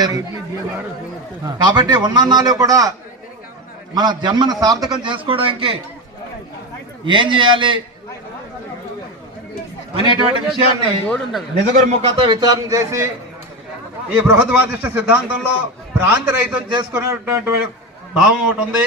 లేదు. కాబట్టి ఉన్నన్నాళ్ళు కూడా మన జన్మను సార్థకం చేసుకోవడానికి ఏం చేయాలి అనేటువంటి విషయాన్ని నిజగురుముఖంతో విచారణ చేసి ఈ బృహద్వాదిష్ట సిద్ధాంతంలో భ్రాంతి రహితం చేసుకునేటువంటి భావం ఒకటి ఉంది.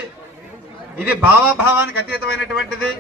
ఇది భావాభావానికి అతీతమైనటువంటిది.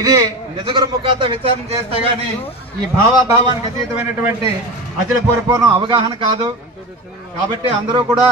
ఇది నిజగురుముఖంతో విచారణ చేస్తే గాని ఈ భావాభావానికి అతీతమైనటువంటి అచల పరిపూర్ణ అవగాహన కాదు. కాబట్టి అందరూ కూడా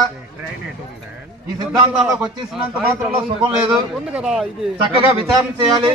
ఈ సిద్ధాంతాల్లోకి వచ్చేసినంత మాత్రంలో సుఖం లేదు. చక్కగా విచారణ చేయాలి,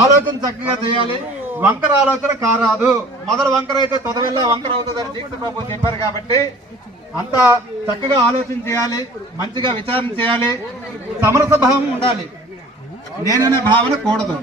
ఆలోచన చక్కగా చేయాలి. వంకర ఆలోచన కారాదు. మొదలు వంకర అయితే తొదవెల్లా వంకర అవుతుందని దీక్ష ప్రభు చెప్పారు. కాబట్టి అంతా చక్కగా ఆలోచన చేయాలి, మంచిగా విచారణ చేయాలి, సమరస భావం ఉండాలి, నేననే భావన కూడదు.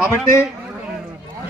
కాబట్టి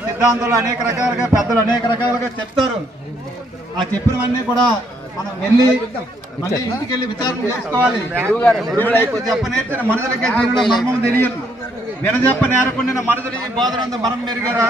సిద్ధాంతాలు అనేక రకాలుగా పెద్దలు అనేక రకాలుగా చెప్తారు. ఆ చెప్పినవన్నీ కూడా మనం వెళ్ళి మళ్ళీ ఇంటికి వెళ్ళి విచారణ చేసుకోవాలి. చెప్పనేర్చిన మనుషులకే దీనిలో మర్మం తెలియదు. వినజెప్ప నేరకుండా మనుషులు ఈ బోధనంతా మనం మెరుగరా.